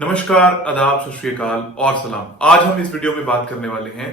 नमस्कार, आदाब, सत श्री अकाल और सलाम। आज हम इस वीडियो में बात करने वाले हैं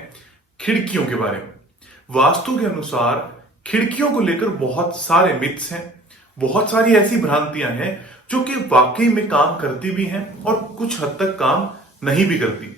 खिड़कियों के बारे में। वास्तु के अनुसार खिड़कियों को लेकर बहुत सारे मिथ्स हैं, बहुत सारी ऐसी भ्रांतियां हैं जो कि वाकई में काम करती भी हैं और कुछ हद तक काम नहीं भी करती।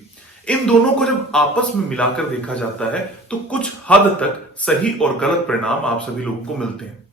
इन दोनों को जब आपस में मिलाकर देखा जाता है तो कुछ हद तक सही और गलत परिणाम आप सभी लोगों को मिलते हैं।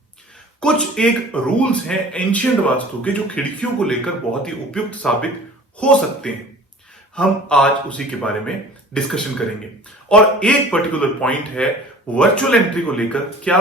कुछ एक रूल्स हैं एंशिएंट वास्तु के जो खिड़कियों को लेकर बहुत ही उपयुक्त साबित हो सकते हैं। हम आज उसी के बारे में डिस्कशन करेंगे और एक पर्टिकुलर पॉइंट है वर्चुअल एंट्री को लेकर, क्या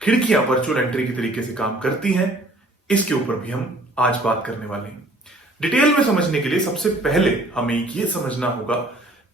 खिड़कियां वर्चुअल एंट्री के तरीके से काम करती हैं, इसके ऊपर भी हम आज बात करने वाले हैं। डिटेल में समझने के लिए सबसे पहले हमें यह समझना होगा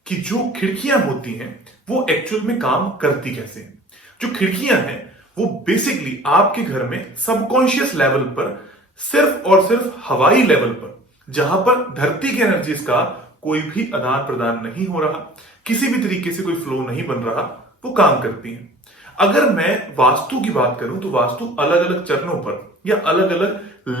कि जो खिड़कियां होती हैं वो एक्चुअल में काम करती कैसे हैं। जो खिड़कियां हैं वो बेसिकली आपके घर में सबकॉन्शियस लेवल पर सिर्फ और सिर्फ हवाई लेवल पर, जहां पर धरती की एनर्जीज का कोई भी आदान प्रदान नहीं हो रहा, किसी भी तरीके से कोई फ्लो नहीं बन रहा, वो काम करती हैं। अगर मैं वास्तु की बात करूं तो वास्तु अलग अलग चरणों पर या अलग अलग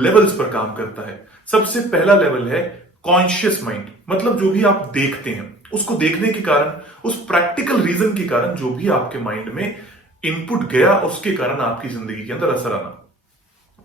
लेवल्स पर काम करता है। सबसे पहला लेवल है कॉन्शियस माइंड, मतलब जो भी आप देखते हैं उसको देखने के कारण, उस प्रैक्टिकल रीजन के कारण जो भी आपके माइंड में इनपुट गया उसके कारण आपकी जिंदगी के अंदर असर आना।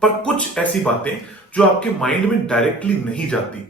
पर कुछ ऐसी बातें जो आपके माइंड में डायरेक्टली नहीं जाती,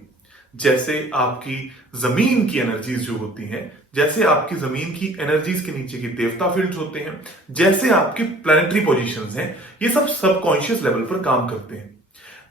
जैसे आपकी जमीन की एनर्जीज जो होती हैं, जैसे आपकी जमीन की एनर्जीज के नीचे की देवता फील्ड्स होते हैं, जैसे आपके प्लैनेटरी पोजीशंस हैं, ये सब सबकॉन्शियस लेवल पर काम करते हैं।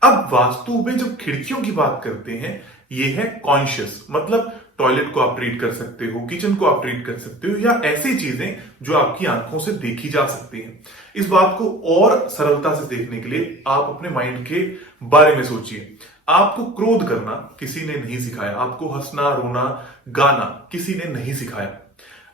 अब वास्तु में जब खिड़कियों की बात करते हैं, ये है कॉन्शियस, मतलब टॉयलेट को आप ट्रीट कर सकते हो, किचन को आप ट्रीट कर सकते हो, या ऐसी चीजें जो आपकी आंखों से देखी जा सकती हैं। इस बात को और सरलता से देखने के लिए आप अपने माइंड के बारे में सोचिए। आपको क्रोध करना किसी ने नहीं सिखाया, आपको हंसना, रोना, गाना किसी ने नहीं सिखाया।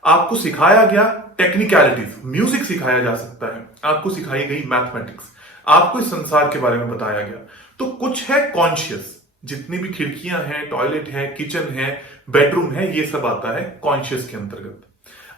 आपको सिखाया गया टेक्निकलिटीज, म्यूजिक सिखाया जा सकता है, आपको सिखाई गई मैथमेटिक्स, आपको इस संसार के बारे में बताया गया। तो कुछ है कॉन्शियस, जितनी भी खिड़कियां हैं, टॉयलेट है, किचन है, बेडरूम है, ये सब आता है कॉन्शियस के अंतर्गत।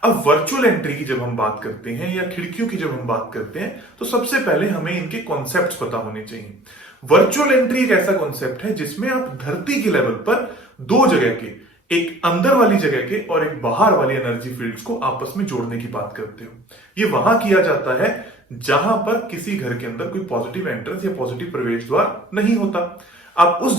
अब वर्चुअल एंट्री की जब हम बात करते हैं या खिड़कियों की जब हम बात करते हैं तो सबसे पहले हमें इनके कॉन्सेप्ट्स पता होने चाहिए। वर्चुअल एंट्री एक ऐसा कॉन्सेप्ट है जिसमें आप धरती के लेवल पर दो जगह के, एक अंदर वाली जगह के और एक बाहर वाली एनर्जी फील्ड्स को आपस में जोड़ने की बात करते हो। ये वहां किया जाता है जहां पर किसी घर के अंदर कोई पॉजिटिव एंट्रेंस या पॉजिटिव प्रवेश द्वार नहीं होता। आप उस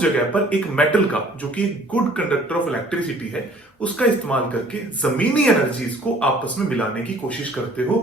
जगह पर एक मेटल का, जो कि गुड कंडक्टर ऑफ इलेक्ट्रिसिटी है, उसका इस्तेमाल करके जमीनी एनर्जीज को आपस में मिलाने की कोशिश करते हो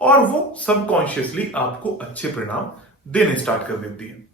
और वो सबकॉन्शियसली आपको अच्छे परिणाम देने स्टार्ट कर देती है।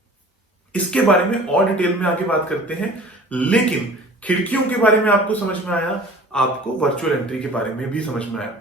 इसके बारे में और डिटेल में आगे बात करते हैं, लेकिन खिड़कियों के बारे में आपको समझ में आया, आपको वर्चुअल एंट्री के बारे में भी समझ में आया।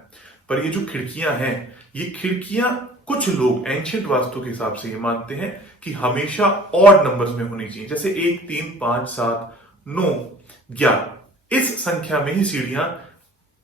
पर ये जो खिड़कियां हैं, ये खिड़कियां कुछ लोग एंशिएंट वास्तु के हिसाब से ये मानते हैं कि हमेशा ऑड नंबर्स में होनी चाहिए, जैसे 1, 3, 5, 7, 9, 11 इस संख्या में ही सीढ़ियां,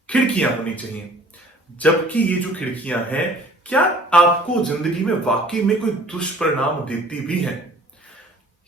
खिड़कियां होनी चाहिए। जबकि ये जो खिड़कियां हैं, क्या आपको जिंदगी में वाकई में कोई दुष्परिणाम देती भी हैं?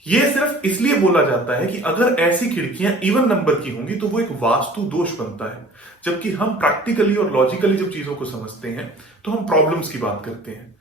ये सिर्फ इसलिए बोला जाता है कि अगर ऐसी खिड़कियां इवन नंबर की होंगी तो वो एक वास्तु दोष बनता है। जबकि हम प्रैक्टिकली और लॉजिकली जब चीजों को समझते हैं तो हम प्रॉब्लम्स की बात करते हैं।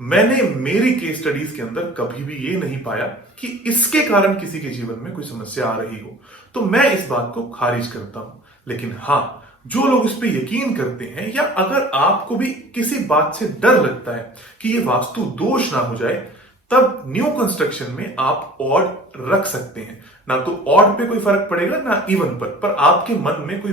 मैंने मेरी केस स्टडीज के अंदर कभी भी ये नहीं पाया कि इसके कारण किसी के जीवन में कोई समस्या आ रही हो, तो मैं इस बात को खारिज करता हूं। लेकिन हां, जो लोग इस पर यकीन करते हैं, या अगर आपको भी किसी बात से डर लगता है कि ये वास्तु दोष ना हो जाए, तब न्यू कंस्ट्रक्शन में आप ऑड रख सकते हैं। ना तो ऑड पे कोई फर्क पड़ेगा ना इवन पर आपके मन में कोई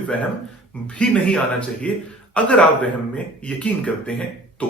वहम भी नहीं आना चाहिए। अगर आप वहम में यकीन करते हैं तो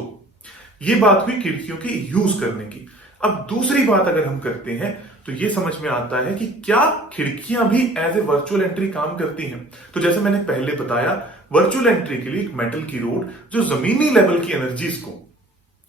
ये बात हुई खिड़कियों के यूज करने की। अब दूसरी बात अगर हम करते हैं तो ये समझ में आता है कि क्या खिड़कियां भी एज ए वर्चुअल एंट्री काम करती हैं। तो जैसे मैंने पहले बताया, वर्चुअल एंट्री के लिए एक मेटल की रोड जो जमीनी लेवल की एनर्जीज को,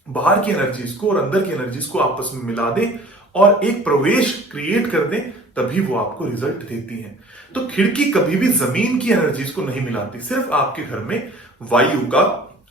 बाहर की एनर्जीज को और अंदर की एनर्जीज को आपस में मिला दे और एक प्रवेश क्रिएट कर दे, तभी वो आपको रिजल्ट देती है। तो खिड़की कभी भी जमीन की एनर्जीज को नहीं मिलाती, सिर्फ आपके घर में वायु का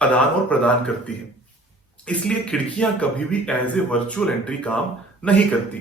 आदान और प्रदान करती है। इसलिए खिड़कियां कभी भी एज ए वर्चुअल एंट्री काम नहीं करती।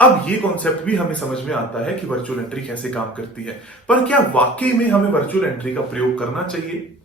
अब ये कॉन्सेप्ट भी हमें समझ में आता है कि वर्चुअल एंट्री कैसे काम करती है, पर क्या वाकई में हमें वर्चुअल एंट्री का प्रयोग करना चाहिए?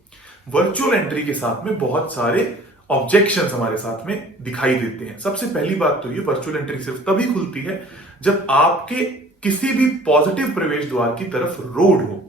वर्चुअल एंट्री के साथ में बहुत सारे ऑब्जेक्शंस हमारे साथ में दिखाई देते हैं। सबसे पहली बात तो ये, वर्चुअल एंट्री सिर्फ तभी खुलती है जब आपके किसी भी पॉजिटिव प्रवेश द्वार की तरफ रोड हो।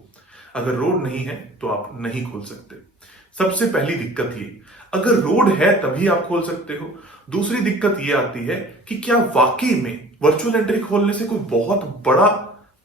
अगर रोड नहीं है तो आप नहीं खोल सकते। सबसे पहली दिक्कत ये, अगर रोड है तभी आप खोल सकते हो। दूसरी दिक्कत ये आती है कि क्या वाकई में वर्चुअल एंट्री खोलने से कोई बहुत बड़ा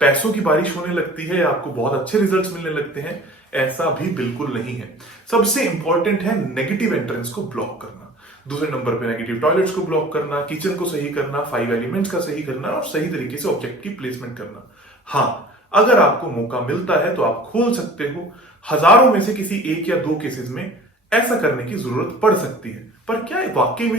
पैसों की बारिश होने लगती है या आपको बहुत अच्छे रिजल्ट्स मिलने लगते हैं? ऐसा भी बिल्कुल नहीं है। सबसे इंपॉर्टेंट है नेगेटिव एंट्रेंस को ब्लॉक करना। दूसरे नंबर पे नेगेटिव टॉयलेट्स को ब्लॉक करना, किचन को सही करना, 5 एलिमेंट्स का सही करना और सही तरीके से ऑब्जेक्ट की प्लेसमेंट करना। हाँ, अगर आपको मौका मिलता है तो आप खोल सकते हो। हजारों में से किसी एक या दो केसेस में ऐसा करने की जरूरत पड़ सकती है, पर क्या वाकई में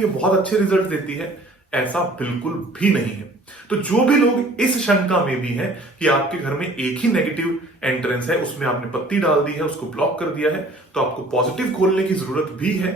ये बहुत अच्छे रिजल्ट देती है? ऐसा बिल्कुल भी नहीं है। तो जो भी लोग इस शंका में भी हैं कि आपके घर में एक ही नेगेटिव एंट्रेंस है, उसमें आपने पत्ती डाल दी है, उसको ब्लॉक कर दिया है, तो आपको पॉजिटिव खोलने की जरूरत भी है।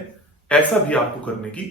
ऐसा भी आपको करने की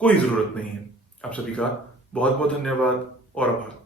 कोई जरूरत नहीं है। आप सभी का बहुत बहुत धन्यवाद और आभार।